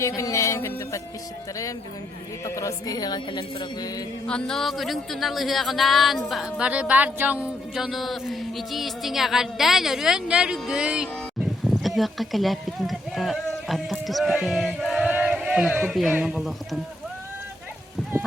Günden gündü patpişiklerim. Bugün bir Покровский'e gelen turabın. Anno gülün tunalığından bar jonu iji istinge gardan örünler göy. Öbüqqa kalapitin katta ardaq түспүтэ uyku biyana boloqtun.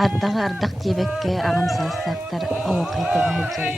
Ардақ жебекке ағым састақтар ауқайты бұлжалар.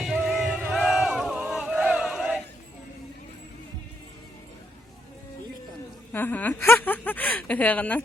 Hörnen.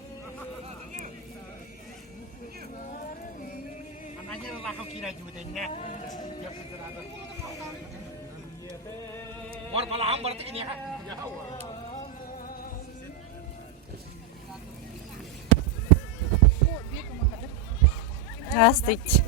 Здравствуйте.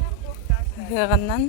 Hörnen.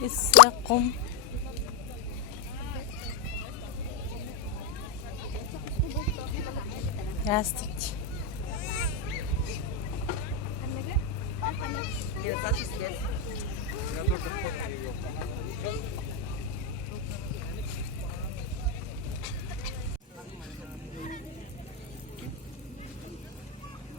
Исақум. Здравствуйте.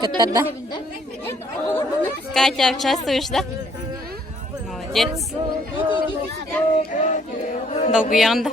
Катарда. Катя, участвуешь, да? Молодец. Долгуянда.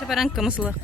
Çaparan kımıslı.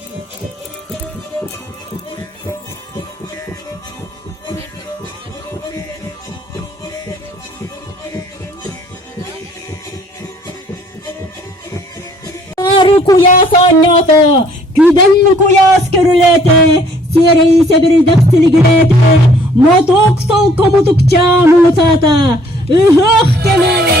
Kuyas anyata, güden kuyas körülete, siyereyse bir daksili gülete, motok sol komutukça musata, ühüh kemene.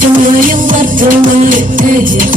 Sana yıllardır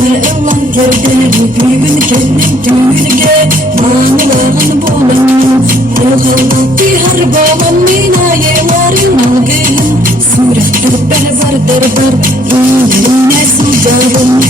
yıllar gördüğü büyüğün kendin düğünüge manılarını bulanın yolunu bir harbalan minaye varın algın suretler berber yine sudarın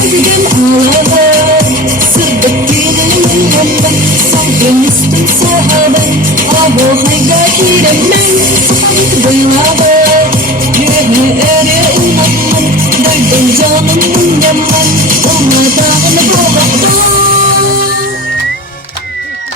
ödügen ağlar sırdıkkinin yandan salgın üstün sahaben abo hayga kiremen sıkıntı duymalar yüreğe eri unutmam döydün canım yaman olmadığını bulakta.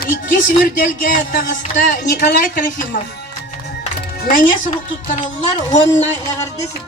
İkisi ürdelge tağısta Nikolay Trofimov. Mene suluk tuttarırlar, onunla eğerdesin.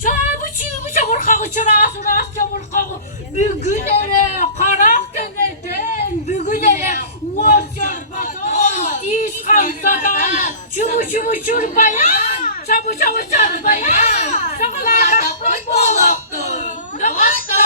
Çabuk çamurkağı çırası çamurkağı bugünlere karakterden bugünlere vasıfatan diz kansadan çubu çurbayan çabu çurbayan sağlara futbolaktır doktor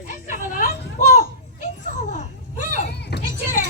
en sağlar o en sağlar içeri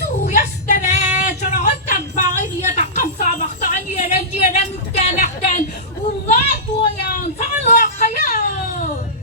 tu yastere çorağından bağırıya takam sabaktan yere müktemekten ullah duyan sağlığa kayan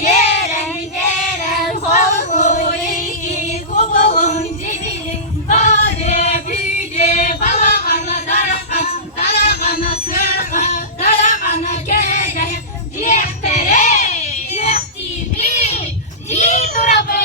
yeren kolku iki kubulun cibinin bade büyüde balağana darağana sırka darağana gece diyektere diyektimi diyeturabe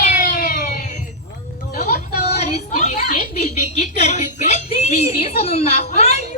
doktor istedikit bilbekit görbekit bildiği sonuna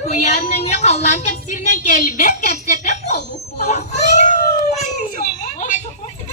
kuyanın ya kallan kepsirine gelbek kepsepek olduk bu.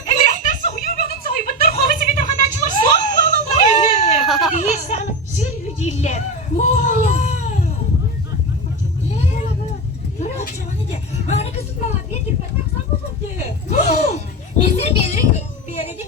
Emirahtar soğuyor bakın soğuyor. Bunlar kovisi bir tırkan açılır soğuk bağlılar. İyi sana sürü diller. Böyle kızım bana bir dur ben taksan bu de. Bizleri bir yere git.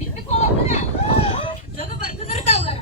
Bitmek olmadı ne? Sana bak kınır tavlar.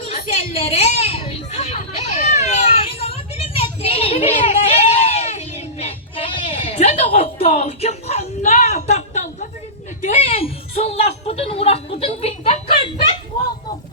Güzellere. Canım aptal, kim kanla taptalda bilinmedin. Sollaşmadın, uğraşmadın, binden kalbet olduk.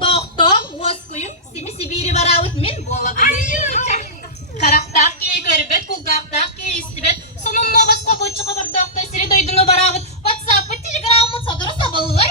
Doktor, voskuyum, simi sibiri varavut min bolabilir. Karaktaki, görbet, kulgaktaki, istibet. Sonunla başka boyunca kabar doktor, seni duyduğunu varavut. WhatsApp'ı, Telegram'ı, sadırı sabahlar.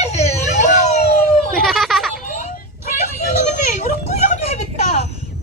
Kayıp yolu mu değil? Vurup kuyuyor ne bitti?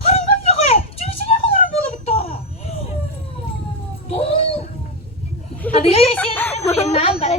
Karıngan yok. Çürüçüne kadar bolu bitti. Doğru. Hadi yaşayalım. Ben bana.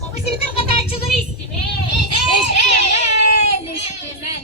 Kopisi bir kadar çıkır istime. İstime.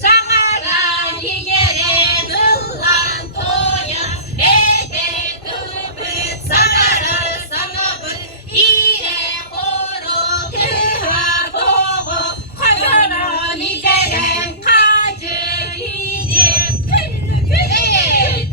Sağara yigere dıllan toya. Ede kıbıt sağara sana bıt. İre horo kıha boğu. Kayara nideren kacı yiyecek.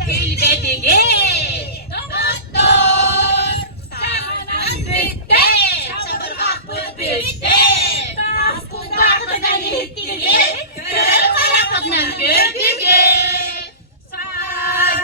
Gülbeti gel. Doktor. Sağanan bitti. Çabırgak bıt bitti. Kundaklıdan ittirir. Görür karaklıdan gördüğü. Sadağın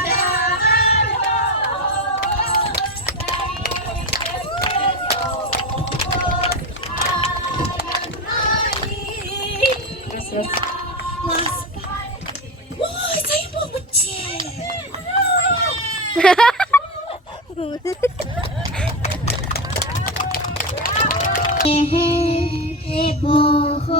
Vay sayın bol bıçı.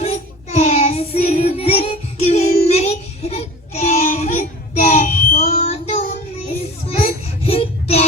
Hıtte sırdık gümri hıtte odun ısfıt hıtte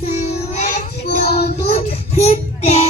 sıvı dodun hıtte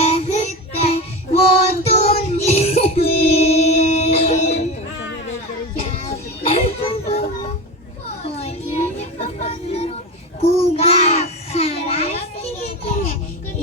odun ısfıt Kuga harastigine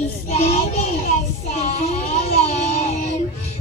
isteden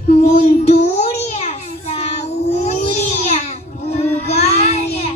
Munduria, Sauria, Bulgaria,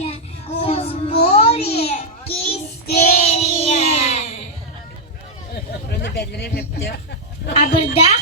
Kosboria, Kisteria. Abırdak,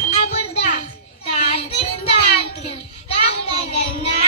tatır tatır, tahtadana,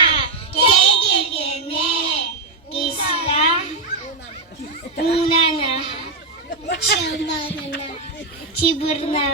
kegegene, kisla, unana, çıllarına, çibırna.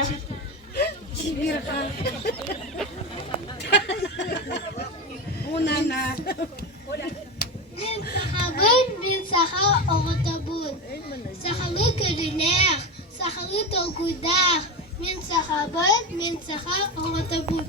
Унана. Мен сахабын, мен саха оғытабын. Сахалы көрілер, сахалы толкуйдар. Мен сахабын, мен саха оғытабын.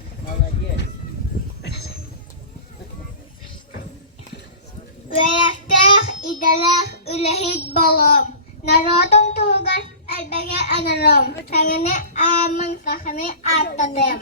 Veyaktar idalar ülehit balım. Narodum tuğgar elbege anarım. Sangane amın sahane atadım.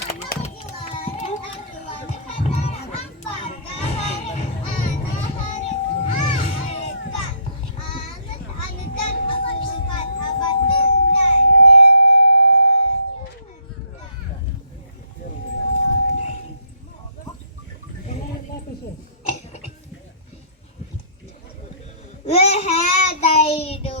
Ve hadaydu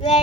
ve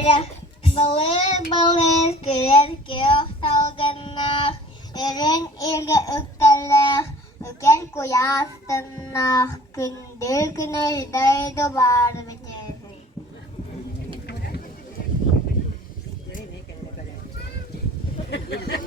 balir kirer kiyok salganlar eren ilge ökteller öken kuyastınlar kündür güneşdeydu var biteri.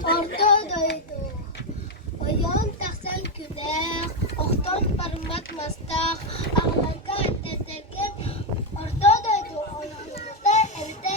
Ortadaydı oyan taksan küler oktan parmak mastak ahlarga tetekem ortadaydı oyanında elde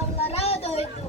Allah'a doydu.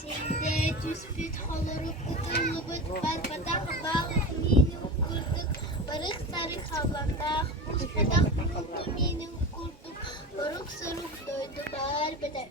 Şimdi tüspüt haları kutulubut barbadak bağlık mini kurduk. Barık sarık havlandak muspadak buldu mini kurduk. Barık sarık doydu barbada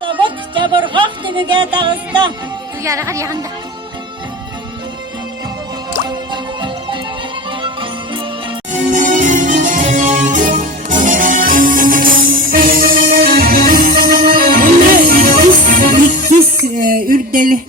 Tabak çaburgak tümüge tağısta. Yara yanda. İkiz ürdeli.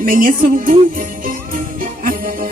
Menge soldum.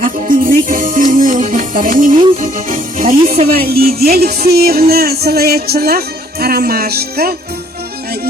Активный Бахтаранин, Борисова Лидия Алексеевна, Салаятчылах, Арамашка,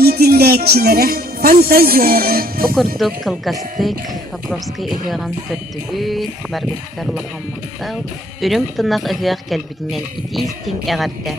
итилләтчиләре, фантазер. Укурдук кылгастык, Покровский ыгыган көттүгүт, барбиттар улахаммактал, үрүм тынак ыгыак келбитинен итистиң эгартер.